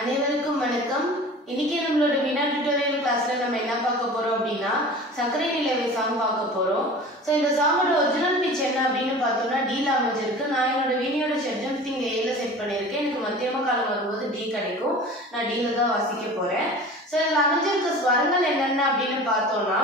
அனைவருக்கும் வணக்கம். இன்னைக்கு நம்மளோட வினா டியூட்டோரியல் கிளாஸ்ல நம்ம என்ன பார்க்க போறோம் அப்படின்னா சக்கரை நிலவை சாங் பார்க்க போறோம். ஸோ இந்த சாங்கோட ஒரிஜினல் பிச் என்ன அப்படின்னு பார்த்தோம்னா டீல அமைஞ்சிருக்கு. நான் என்னோட வீடியோட ஷெட்ஜம்ஸ் இங்கே ஏல செட் பண்ணியிருக்கேன். எனக்கு மத்தியம காலம் வரும்போது டி கிடைக்கும். நான் டீல தான் வாசிக்க போறேன். ஸோ இதில் அமைஞ்சிருக்க ஸ்வரங்கள் என்னென்ன அப்படின்னு பார்த்தோம்னா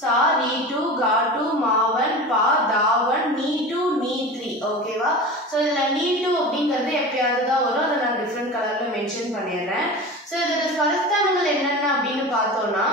சா, நீ டூ, கா டூ, மாவன், பா, தாவன், நீ டூ, நீ த்ரீ. ஓகேவா? ஸோ இதில் நீ டூ அப்படிங்கிறது எப்பயாவது தான் வரும். அதை நான் டிஃப்ரெண்ட் கலர்ல மென்ஷன் பண்ணிடுறேன். ஸோ இதோட ஸ்வரஸ்தானங்கள் என்னென்ன அப்படின்னு பார்த்தோம்னா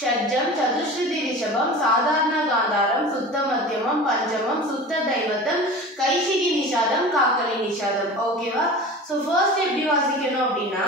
ஷட்ஜம், சதுஸ்ருதி ரிஷபம், சாதாரண காந்தாரம், சுத்த மத்தியமம், பஞ்சமம், சுத்த தைவத்தம், கைசிகி நிஷாதம், காக்கலி நிஷாதம். ஓகேவா? ஸோ ஃபர்ஸ்ட் எப்படி வாசிக்கணும் அப்படின்னா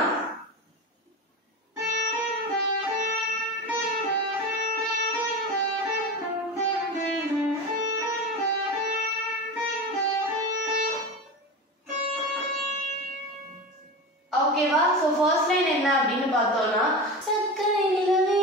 ஓகேவா? சோ ஃபர்ஸ்ட் லைன் என்ன அப்படின்னு பார்த்தோம்னா சக்கரை நிலவே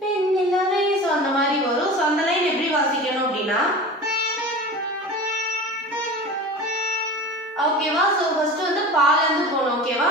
பெண் நிலவே. சோ அந்த மாதிரி வரும். சோ அந்த லைன் எப்படி வாசிக்கணும் அப்படின்னா ஓகேவா? சோ ஃபர்ஸ்ட் வந்து பால இருந்து போணும். ஓகேவா?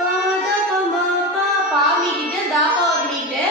பா த ப மா பா, பா மீட்டிட்டு தா பா ஒரு மீட்டு,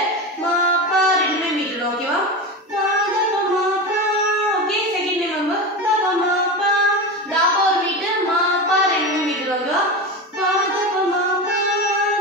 மா பா ரெண்டுமே மீட்டணும். ஓகேவா? பா த ப மா பா. ஓகே, செகண்ட் டைம் நம்ம த ப மா பா, தா பா ஒரு மீட்டு, மா பா ரெண்டுமே மீட்டணும். ஓகேவா? பா த ப மா பா,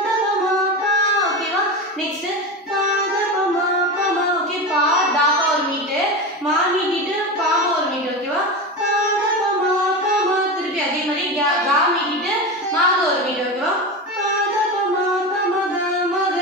த ப மா பா. ஓகேவா? நெக்ஸ்ட் பா த ப மா பா மா. ஓகே, பா தா பா ஒரு மீட்டு, மா மீட்டிட்டு பா மா ஒரு மீட்டு. ஓகேவா? பா த ப மா பா மா. திருப்பி அதே மாதிரி கா மீட்டிட்டு மா ஒரு மீட்டு. ஓகேவா? பா த ப மா பா மா க மா க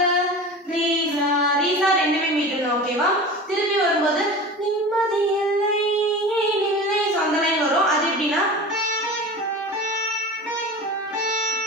ரீசா ரீசா ரெண்டுமே மீட்டணும். ஓகேவா? திருப்பி வரும்போது நிம்மதி இல்லை இல்லை. சோ அந்த லைன் வரும். அது எப்படின்னா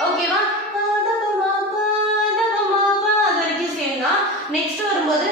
ஓகேவா? பா த ப மா பா, த ப மா பா. அது வரைக்கும் சேம் தான். நெக்ஸ்ட் வரும்போது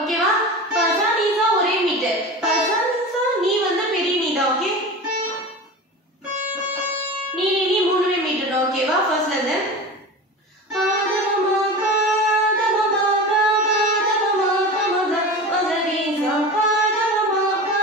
ஓகேவா? பசா நீசா ஒரே மீட்டு. பசா நீசா நீ வந்து பெரிய நீ தான். ஓகே, நீ நீ நீ மூணுமே மீட்டணும். ஓகேவா? ஃபர்ஸ்ட்ல இருந்து பா த ப மா பா, த ப மா பா மா, த ப மா பா மா க மா க ரீசா பா த ப மா பா,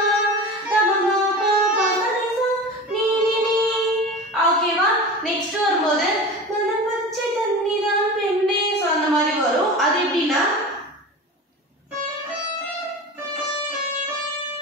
த ப மா பா பசா நீசா நீ நீ நீ. ஓகேவா? நெக்ஸ்ட் வரும்போது மனம் பச்சை தண்ணி தான் பெண்ணே. சோ அந்த மாதிரி வரும். அது எப்படின்னா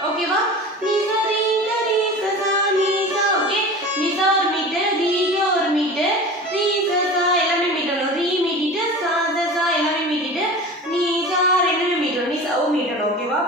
ஓகேவா? நிசா ரீங்க ரீசா சா நீசா. ஓகே, நிசா ஒரு மீட்டு, ரீங்க ஒரு மீட்டு, ரீசா சா எல்லாமே மீட்டணும். ரீ மீட்டிட்டு சா சா சா எல்லாமே மீட்டிட்டு நீசா ரெண்டுமே மீட்டணும். நிசாவும் மீட்டணும். ஓகேவா?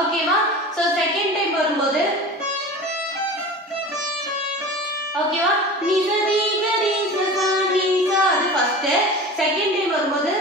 ஓகேவா? சோ செகண்ட் டைம் வரும்போது ஓகேவா? நிசா ரீங்க ரீசா சா நீசா. அது ஃபர்ஸ்ட். செகண்ட் டைம் வரும்போது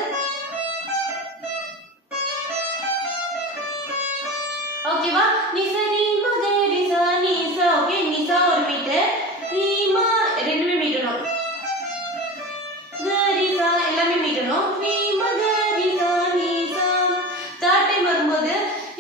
ஓகேவா? நிசா ரீமா க ரிசா நீசா. ஓகே, நிசா ஒரு மீட்டு, ரீமா ரெண்டுமே மீட்டணும். க ரிசா எல்லாமே மீட்டணும். ரீமா க ரிசா நீசா. தேர்ட் டைம் வரும்போது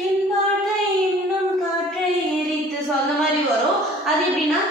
என் வாழ்க்கை இன்னும் காற்றை எரித்து. சோ அந்த மாதிரி வரும். அது எப்படின்னா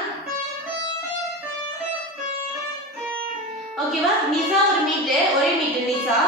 ஓகேவா? நிசா ஒரு மீட்டு, ஒரே மீட்டு நிசா,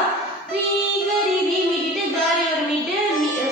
ரீ க ரி ரீ மீட்டிட்டு காரி ஒரு மீட்டு,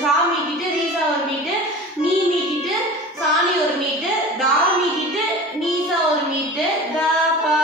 சா மீட்டிட்டு ரீசா ஒரு மீட்டு, நீ மீட்டிட்டு சாணி ஒரு மீட்டு, டா மீட்டிட்டு நீசா ஒரு மீட்டு, தா பா.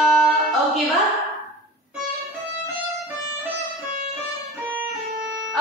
ஓகேவா?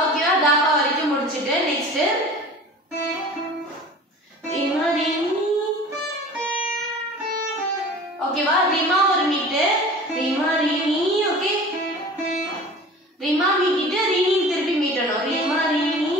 ஓகேவா? தா பா வரைக்கும் முடிச்சிட்டு நெக்ஸ்ட் ரிமா ரிமி. ஓகேவா? ரிமா ஒரு மீட்டு, ரிமா ரிமி. ஓகே, ரிமா மீட்டிட்டு ரினி திருப்பி மீட்டணும். ரிமா ரினி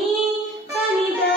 சாணி தா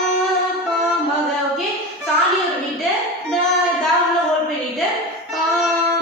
பா மா க. ஓகே, சாணி ஒரு மீட்டு, தா தாவுல ஹோல்ட் பண்ணிட்டு பா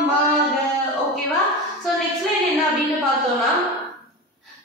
மா க. ஓகேவா? சோ நெக்ஸ்ட் லைன் என்ன அப்படின்னு பார்த்தோம்னா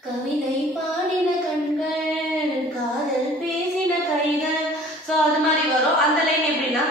கவிதை பாடின கண்கள், காதல் பேசின கைகள். சோ அது மாதிரி வரும். அந்த லைன் எப்படின்னா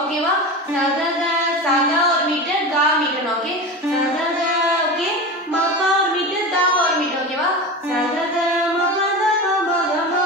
ஓகேவா? சகக சகா ஒரு மீட்டு, கா மீட்டணும். ஓகே, சகக. ஓகே, மபா ஒரு மீட்டு, தாபா ஒரு மீட்டு. ஓகேவா? சகக மபா தபா மகமா.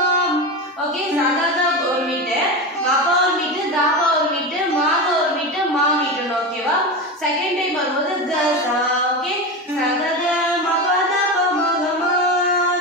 ஓகே, சகக ஒரு மீட்டு, மபா ஒரு மீட்டு, தாபா ஒரு மீட்டு, மாக ஒரு மீட்டு, மா மீட்டணும். ஓகேவா? செகண்ட் டைம் வரும்போது க சா. ஓகே, சகக மபா தபா மகமா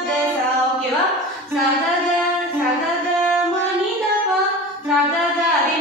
க சா. ஓகேவா? சகக சகக மணி தபா சகக. அதே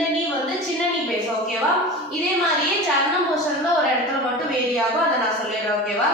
இந்த நீ வந்து சின்ன நீ பேசும். ஓகேவா? இதே மாதிரியே சரணம் போர்ஷன்ல ஒரு இடத்துல மட்டும் வேரி ஆகும். அதை நான் சொல்லிடுறேன். ஓகேவா?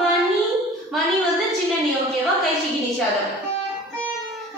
மணி மணி வந்து சின்ன நீ. ஓகேவா? கைசிக்கு நிஷாதம்.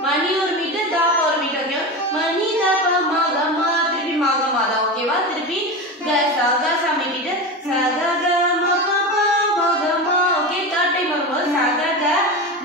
மணி ஒரு மீட்டு, தாப்பா ஒரு மீட்டு. ஓகேவா? மணி தாப்பா மாகமா, திருப்பி மாகமா தான். ஓகேவா? திருப்பி கசா கசா மீட்டிட்டு சகக மபபா மாகமா. ஓகே, தேர்ட் டைம் வரும்போது சகக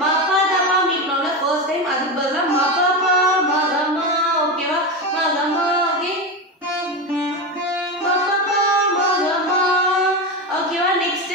மபா தாப்பா மீட்டனோட ஃபர்ஸ்ட் டைம் அதுக்கு பதிலா மபபா மாகமா. ஓகேவா? மாகமா. ஓகே, மபபா மாகமா. ஓகேவா? நெக்ஸ்ட்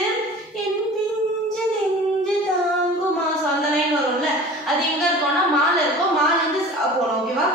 என் பிஞ்சு நெஞ்சு தாங்குமா. சோ அந்த லைன் வரும்ல, அது எங்க இருக்கும்னா மால இருக்கும். மால இருந்து போணும். ஓகேவா?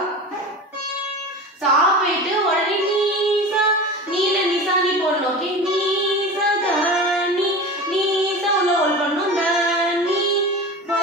சா போயிட்டு உடனே நீசா நீல நிசா நீ போடணும். ஓகே, நீசா தனி நீசா உள்ள ஹோல்ட் பண்ணணும். தனி பா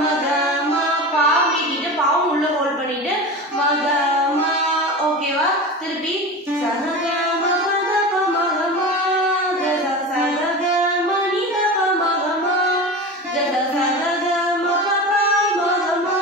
மகமா. பா மீட்டிட்டு பாவும் உள்ள ஹோல்ட் பண்ணிட்டு மகமா. ஓகேவா? திருப்பி சககமா பதப மகமா கத சககமா நிதப மகமா கத சககமா பப மகமா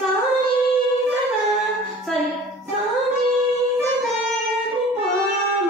சாரி சக சாரி சாரி சக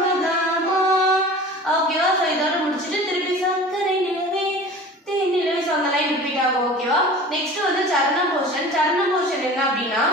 மகமா. ஓகேவா? சோ இதோட முடிச்சிட்டு திருப்பி சக்கரை நிலவே தேன் நிலவே. சோ அந்த லைன் ரிப்பீட் ஆகும். ஓகேவா? நெக்ஸ்ட் வந்து சரணம் போர்ஷன். சரணம் போர்ஷன் என்ன அப்படின்னா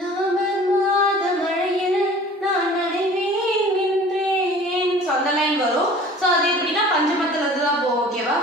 நவம்பர் மாத மழையில் நான் நனைவேன் நின்றேன். சோ அந்த லைன் வரும். சோ அது எப்படின்னா பஞ்சமத்துல இருந்து தான் போகும். ஓகேவா?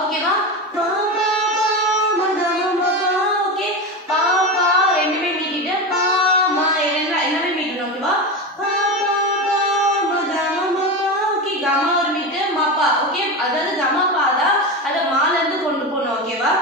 ஓகேவா? பா பா பா மகமா பா. ஓகே, பா பா ரெண்டுமே மீட்டிட்டு பா மா எல்லாமே மீட்டணும். ஓகேவா? பா பா பா மகமா பா. ஓகே, கமா ஒரு மீட்டு மாப்பா. ஓகே, அதாவது கமா பா தான் அத மால இருந்து கொண்டு போணும். ஓகேவா?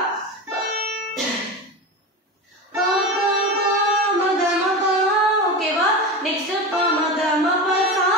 பா பா பா மகமா பா. ஓகேவா? நெக்ஸ்ட் பா மகமா பா சா.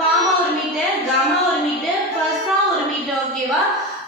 பாமா ஒரு மீட்டு, கமா ஒரு மீட்டு, பசா ஒரு மீட்டு. ஓகேவா?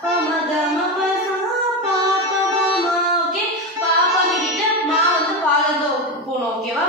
பா மகமா பா சா பா பா மா. ஓகே, பாப்பா மீட்டிட்டு மா வந்து பால இருந்து போணும். ஓகேவா?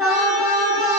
பா பா பா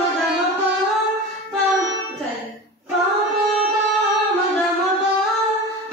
மகமா பா பா சரி பா பா பா மகமா பா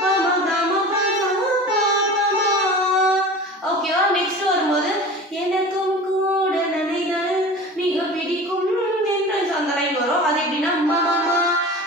பா மகமா பா சா பா பா மா. ஓகேவா? நெக்ஸ்ட் வரும்போது எனக்கும் கூட நனைதல் மிக பிடிக்கும் என்று அந்த லைன் வரும். அது எப்படின்னா மாமா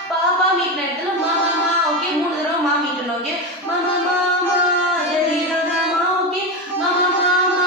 பாப்பா மீட்டின இடத்துல மாமா. ஓகே, 3 தடவை மா மீட்டணும். ஓகே, மாமா மாமா கரிகமா. ஓகே, மாமா மாமா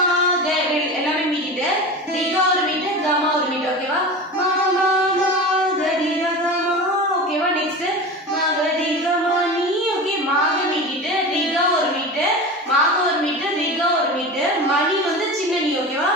எல்லாமே மீட்டிட்டு ரிகா ஒரு மீட்டு, கமா ஒரு மீட்டு. ஓகேவா? மாமா மாமா கரிகமா. ஓகேவா? நெக்ஸ்ட் மகரிகமா நீ. ஓகே, மாக மீட்டிட்டு ரிகா ஒரு மீட்டு, மாக ஒரு மீட்டு, ரிகா ஒரு மீட்டு. மணி வந்து சின்ன நீ. ஓகேவா?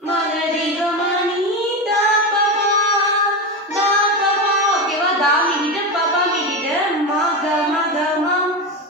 மகரிகமா நீ தா பபா தா பபா. ஓகேவா? தா மீட்டிட்டு பபா மீட்டிட்டு மக மகமா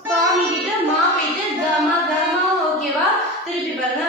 பா மீட்டிட்டு மா போயிட்டு கமா கமா. ஓகேவா? திருப்பி பாருங்க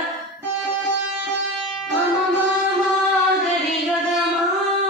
மாமா மாமா கரிகமா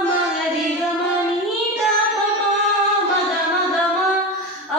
மகரிகமா நீ தா பபா மக மகமா.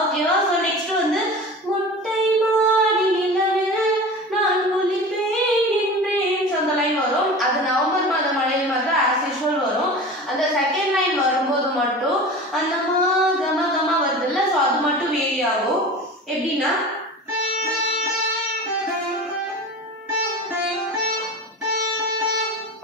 ஓகேவா? சோ நெக்ஸ்ட் வந்து முட்டை மாடி நிலவில் நான் குளிப்பேன் நின்றேன். சோ அந்த லைன் வரும். அது நவம்பர் மாத மழையில் மாதிரி ஆஸ் யூஷுவல் வரும். அந்த செகண்ட் லைன் வரும்போது மட்டும் அந்த மா கமா கமா வருது இல்ல, சோ அது மட்டும் வேரி ஆகும். எப்படின்னா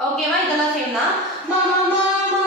ஓகேவா? இதெல்லாம் சேம் தான். மாமா மாமா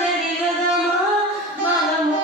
கரிகமா மகமா.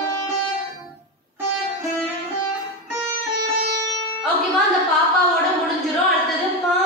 ஓகேவா? அந்த பாப்பாவோட முடிஞ்சிரும். அடுத்தது பா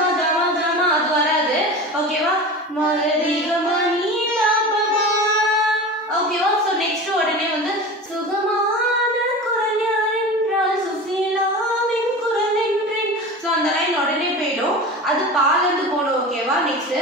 மகமா கமா அது வராது. ஓகேவா? மகரிகமா நீ தா பபா. ஓகேவா? சோ நெக்ஸ்ட் உடனே வந்து சுகமான குரல் யார் என்றால் சுசீலாவின் குரல் என்றேன். சோ அந்த லைன் உடனே போயிடும். அது பால இருந்து போடும். ஓகேவா? நெக்ஸ்ட்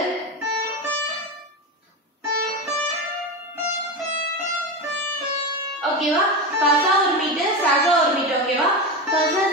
ஓகேவா? பசா ஒரு மீட்டு, சக ஒரு மீட்டு. ஓகேவா? பசா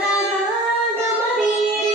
கமா ரி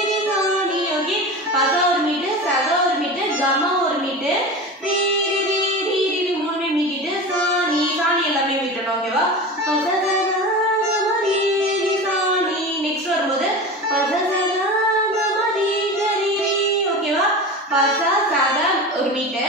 ரி சாணி. ஓகே, பசா ஒரு மீட்டு, சக ஒரு மீட்டு, கமா ஒரு மீட்டு, ரி ரி ரி ரி ரி மூணுமே மீட்டிட்டு சாணி சாணி எல்லாமே மீட்டணும். ஓகேவா? பசா கமா ரி ரி சாணி. நெக்ஸ்ட் வரும்போது பசா கமா ரி கரி ரி. ஓகேவா? பசா சக ஒரு மீட்டு,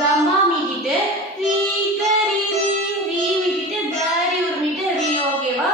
கமா மீட்டிட்டு ரி கரி ரி ரி மீட்டிட்டு கரி ஒரு மீட்டு ரி. ஓகேவா?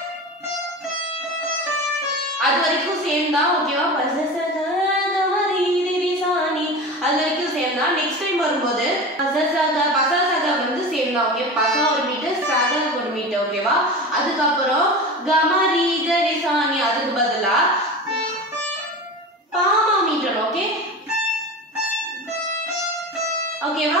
ஓகேவா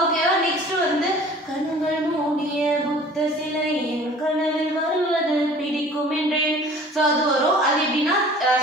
ஓகேவா நெக்ஸ்ட் வந்து கண்கள் மூடிய புத்த சிலை என் கனவில் வருவது பிடிக்கும் என்றேன். சோ அது வரும். அது எப்படின்னா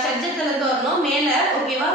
ஷட்ஜத்துல இருந்து வரணும் மேல. ஓகேவா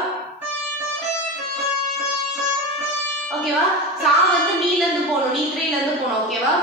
ஓகேவா சா வந்து நீல இருந்து போகணும், நீ 3ல இருந்து போகணும். ஓகேவா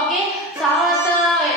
ஓகே சா சா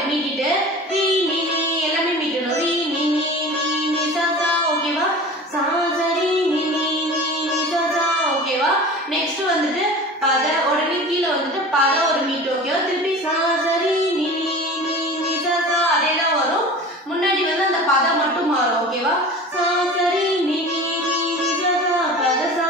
மீட்டிட்டு ரீ நீ நீ எல்லாமே மீட்டணும். ரீ நீ நீ நீ நீ சா சா. ஓகேவா சா சா ரீ நீ நீ நீ நீ சா சா. ஓகேவா நெக்ஸ்ட் வந்துட்டு பத உடனே கீழே வந்துட்டு பத ஒரு மீட். ஓகேவா திருப்பி சா சா ரீ நீ நீ நீ நீ சா சா அதே தான் வரும். முன்னாடி வந்து அந்த பத மட்டும் மாறும். ஓகேவா சா சா ரீ நீ நீ நீ நீ சா சா பத சா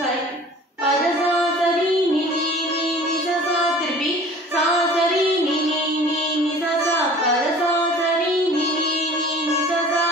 சாரி பத சா சா ரீ நீ நீ நீ நீ சா சா திருப்பி சா சா ரீ நீ நீ நீ நீ சா சா பத சா சா ரீ நீ நீ நீ நீ சா சா.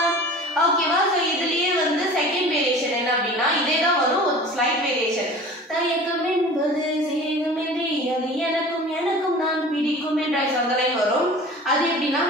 ஓகேவா சோ இதுலயே வந்து செகண்ட் வேரியேஷன் என்ன அப்படின்னா இதே தான் வரும், ஒரு ஸ்லைட் வேரியேஷன். தயக்கம் என்பது சேகமின்றி அது எனக்கும் எனக்கும் நான் பிடிக்கும் என்றாய். அந்த லைன் வரும். அது எப்படின்னா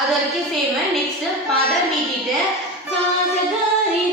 அது வரைக்கும் சேம். நெக்ஸ்ட் பத மீட்டிட்டு சா சா கரி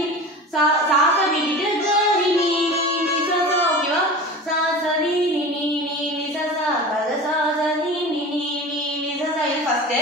சா சா மீட்டிட்டு கரி நீ நீ நீ சா சா. ஓகேவா சா சா ரீ நீ நீ நீ நீ சா சா பத சா சா ரீ நீ நீ நீ நீ சா சா. இது ஃபர்ஸ்ட்.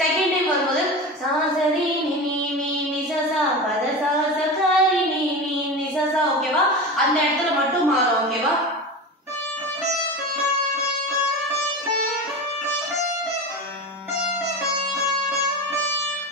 செகண்ட் டைம் வரும்போது சா சா ரீ நீ நீ நீ நீ சா சா பத சா சா கரி நீ நீ நீ சா சா. ஓகேவா அந்த இடத்துல மட்டும் மாறும். ஓகேவா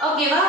ஓகேவா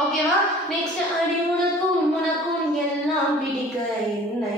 ஓகேவா நெக்ஸ்ட் அடி உனக்கும் உனக்கும் எல்லாம் பிடிக்க என்னை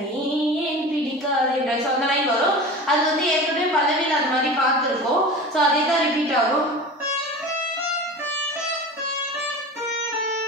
ஏன் பிடிக்காது என்றாய். ஸோ அந்த லைன் வரும். அது வந்து ஏற்கனவே பல்லவியில் அது மாதிரி பார்த்துருக்கோம். ஸோ அதே தான் ரிப்பீட் ஆகும்.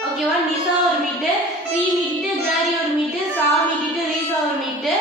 ஓகேவா நிசா ஒரு மீட்டு, ரீ மீட்டிட்டு காரி ஒரு மீட்டு, சா மீட்டிட்டு ரீசா ஒரு மீட்டு,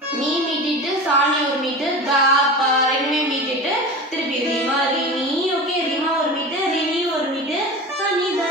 நீ மீட்டிட்டு சாணி ஒரு மீட்டு, தா பா ரெண்டுமே மீட்டிட்டு திருப்பி ரீமா ரீ நீ. ஓகே ரீமா ஒரு மீட்டு, ரினி ஒரு மீட்டு, சனி தா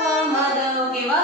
பா மாதா. ஓகேவா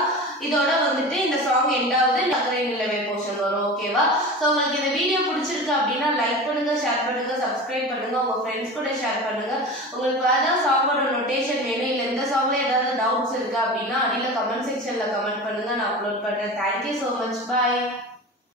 இதோட வந்துட்டு இந்த சாங் எண்டாவது நகரை நிலவே போர்ஷன் வரும். ஓகேவா ஸோ உங்களுக்கு இந்த வீடியோ பிடிச்சிருக்கு அப்படின்னா லைக் பண்ணுங்க, ஷேர் பண்ணுங்க, சப்ஸ்கிரைப் பண்ணுங்க, உங்க ஃப்ரெண்ட்ஸ் கூட ஷேர் பண்ணுங்க. உங்களுக்கு ஏதாவது சாங்கோட நோட்டேஷன் வேணும் இல்லை இந்த சாங்ல ஏதாவது டவுட்ஸ் இருக்கு அப்படின்னா அடியில் கமெண்ட் செக்ஷன்ல கமெண்ட் பண்ணுங்க, நான் அப்லோட் பண்றேன். Thank you so much. பாய்.